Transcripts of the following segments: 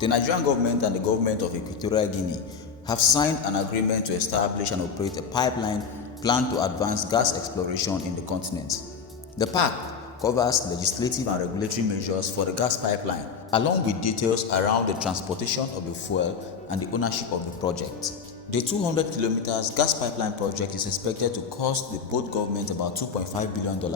The Nigerian government and the government of Equatorial Guinea have signed an agreement to establish and operate a pipeline planned to advance gas exploration in the continent. The pact covers legislative and regulatory measures for the gas pipeline, along with details around the transportation of the fuel and the ownership of the project. The 200 kilometers gas pipeline project is expected to cost the both governments about $2.5 billion.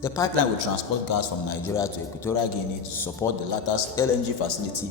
The pipeline will transport gas from Nigeria to Equatorial Guinea to support the latter's LNG facility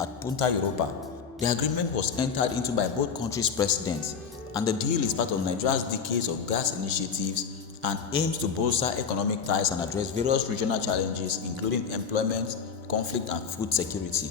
at Punta Europa. The agreement was entered into by both countries' presidents, and the deal is part of Nigeria's decades of gas initiatives and aims to bolster economic ties and address various regional challenges including employment, conflict and food security.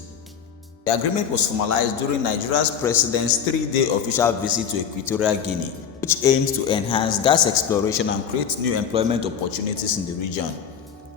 The agreement was formalized during Nigeria's president's 3-day official visit to Equatorial Guinea, which aims to enhance gas exploration and create new employment opportunities in the region.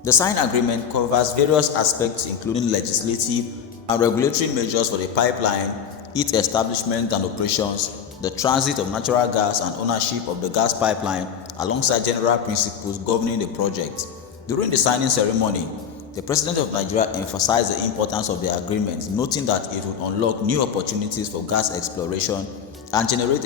The signed agreement covers various aspects including legislative and regulatory measures for the pipeline, its establishment and operations, the transit of natural gas and ownership of the gas pipeline, alongside general principles governing the project. During the signing ceremony, the President of Nigeria emphasized the importance of the agreement, noting that it would unlock new opportunities for gas exploration and generate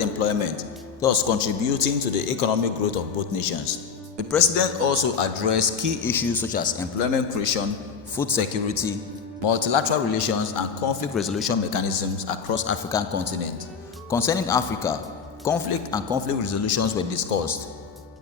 employment, thus contributing to the economic growth of both nations. The President also addressed key issues such as employment creation, food security, multilateral relations and conflict resolution mechanisms across African continent. Concerning Africa, conflict and conflict resolutions were discussed.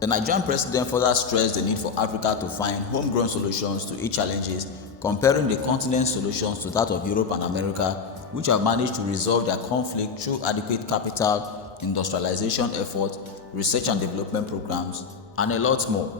The Nigerian president further stressed the need for Africa to find homegrown solutions to its challenges, comparing the continent's solutions to that of Europe and America, which have managed to resolve their conflict through adequate capital, industrialization efforts, research and development programs, and a lot more.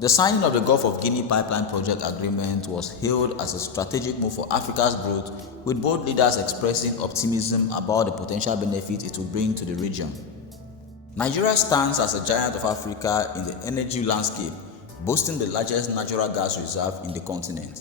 The signing of the Gulf of Guinea Pipeline Project Agreement was hailed as a strategic move for Africa's growth, with both leaders expressing optimism about the potential benefit it will bring to the region. Nigeria stands as a giant of Africa in the energy landscape, boasting the largest natural gas reserve in the continent.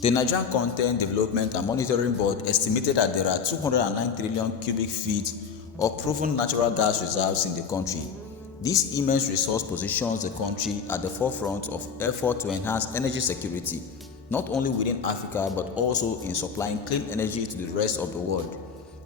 The Nigerian Content Development and Monitoring Board estimated that there are 209 trillion cubic feet of proven natural gas reserves in the country. This immense resource positions the country at the forefront of efforts to enhance energy security, not only within Africa but also in supplying clean energy to the rest of the world.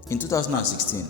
In 2016,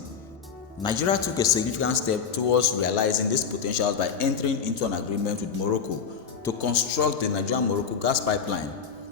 Nigeria took a significant step towards realizing these potentials by entering into an agreement with Morocco to construct the Nigerian-Morocco gas pipeline.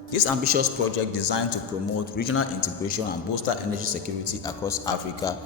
This ambitious project, designed to promote regional integration and bolster energy security across Africa,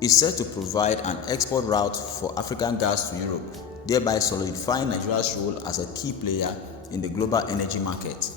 is set to provide an export route for African gas to Europe, thereby solidifying Nigeria's role as a key player in the global energy market.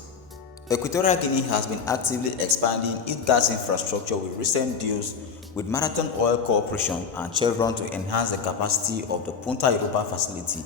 Equatorial Guinea has been actively expanding its gas infrastructure with recent deals with Marathon Oil Corporation and Chevron to enhance the capacity of the Punta Europa facility.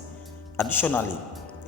Additionally,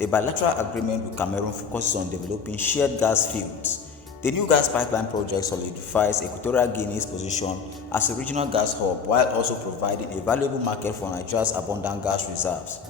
a bilateral agreement with Cameroon focuses on developing shared gas fields. The new gas pipeline project solidifies Equatorial Guinea's position as a regional gas hub while also providing a valuable market for Nigeria's abundant gas reserves.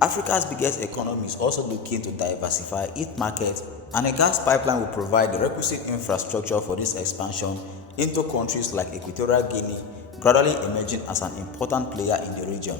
Africa's biggest economy is also looking to diversify its market, and a gas pipeline will provide the requisite infrastructure for this expansion into countries like Equatorial Guinea, gradually emerging as an important player in the region.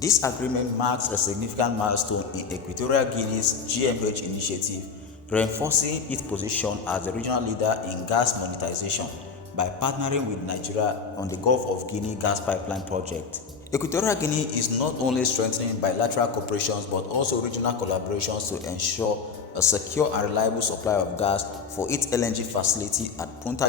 This agreement marks a significant milestone in Equatorial Guinea's GMH initiative, reinforcing its position as the regional leader in gas monetization by partnering with Nigeria on the Gulf of Guinea gas pipeline project. Equatorial Guinea is not only strengthening bilateral cooperations but also regional collaborations to ensure a secure and reliable supply of gas for its LNG facility at Punta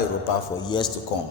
Europa for years to come.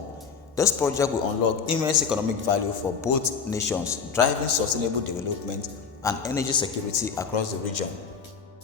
This project will unlock immense economic value for both nations, driving sustainable development and energy security across the region.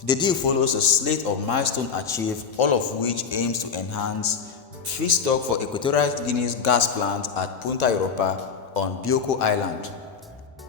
The deal follows a slate of milestones achieved, all of which aims to enhance feedstock for Equatorial Guinea's gas plant at Punta Europa on Bioko Island.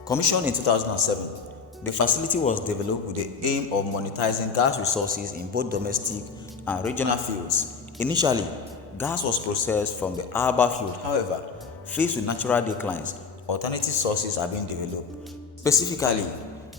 Commissioned in 2007, the facility was developed with the aim of monetizing gas resources in both domestic and regional fields. Initially, gas was processed from the Alba field. However, faced with natural declines, alternative sources are being developed. Specifically,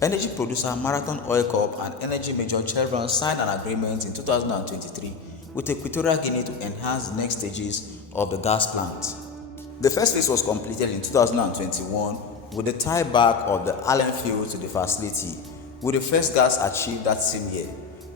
energy producer Marathon Oil Corp and energy major Chevron signed an agreement in 2023 with Equatorial Guinea to enhance the next stages of the gas plant. The first phase was completed in 2021 with the tieback of the Allen field to the facility, with the first gas achieved that same year.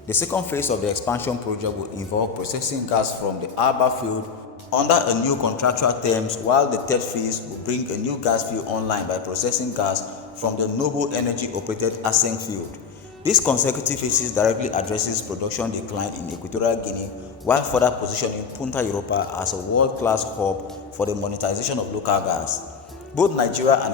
The second phase of the expansion project will involve processing gas from the Alba field under a new contractual terms, while the third phase will bring a new gas field online by processing gas from the Noble Energy operated Aseng field. This consecutive phases directly addresses production decline in Equatorial Guinea while further positioning Punta Europa as a world-class hub for the monetization of local gas. Both Nigeria and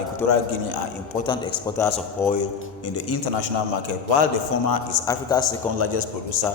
Equatorial Guinea are important exporters of oil in the international market, while the former is Africa's second largest producer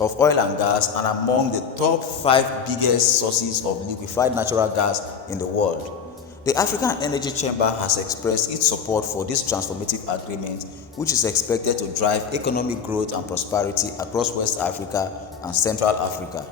of oil and gas and among the top 5 biggest sources of liquefied natural gas in the world. The African Energy Chamber has expressed its support for this transformative agreement, which is expected to drive economic growth and prosperity across West Africa and Central Africa.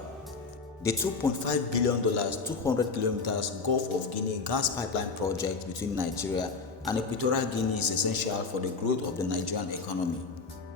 The $2.5 billion 200 kilometers Gulf of Guinea gas pipeline project between Nigeria and Equatorial Guinea is essential for the growth of the Nigerian economy.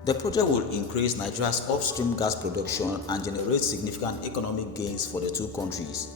The project will increase Nigeria's upstream gas production and generate significant economic gains for the two countries.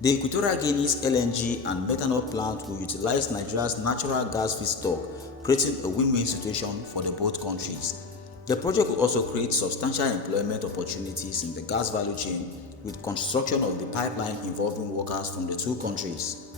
The Equatorial Guinea's LNG and methanol plant will utilize Nigeria's natural gas feedstock, creating a win-win situation for the both countries. The project will also create substantial employment opportunities in the gas value chain, with construction of the pipeline involving workers from the two countries.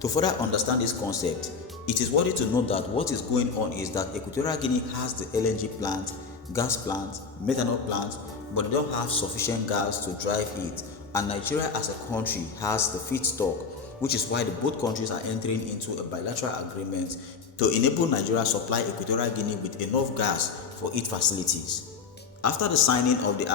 To further understand this concept, it is worthy to note that what is going on is that Equatorial Guinea has the LNG plant, gas plant, methanol plant, but they don't have sufficient gas to drive it, and Nigeria as a country has the feedstock, which is why the both countries are entering into a bilateral agreement to enable Nigeria supply Equatorial Guinea with enough gas for its facilities. After the signing of the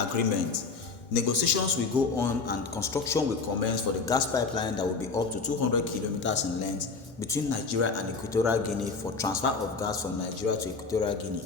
agreement, negotiations will go on and construction will commence for the gas pipeline that will be up to 200 kilometers in length between Nigeria and Equatorial Guinea for transfer of gas from Nigeria to Equatorial Guinea.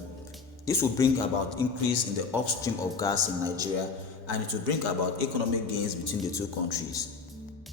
This will bring about increase in the upstream of gas in Nigeria, and it will bring about economic gains between the two countries.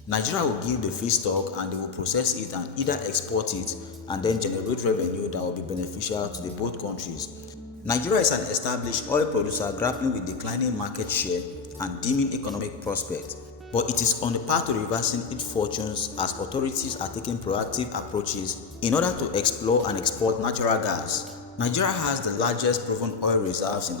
Nigeria will give the feedstock and they will process it and either export it and then generate revenue that will be beneficial to the both countries. Nigeria is an established oil producer grappling with declining market share and dimming economic prospects, but it is on the path to reversing its fortunes as authorities are taking proactive approaches in order to explore and export natural gas. Nigeria has the largest proven oil reserves in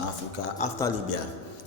Africa after Libya.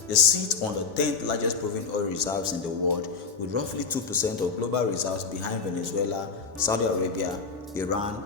It sits on the 10th largest proven oil reserves in the world, with roughly 2% of global reserves behind Venezuela, Saudi Arabia, Iran,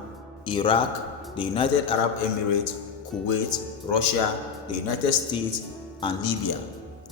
Iraq, the United Arab Emirates, Kuwait, Russia, the United States, and Libya.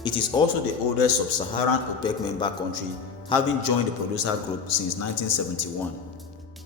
It is also the oldest sub-Saharan OPEC member country, having joined the producer group since 1971.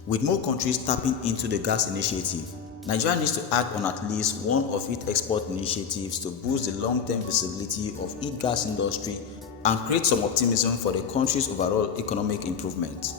With more countries tapping into the gas initiative, Nigeria needs to act on at least one of its export initiatives to boost the long-term visibility of its gas industry and create some optimism for the country's overall economic improvement.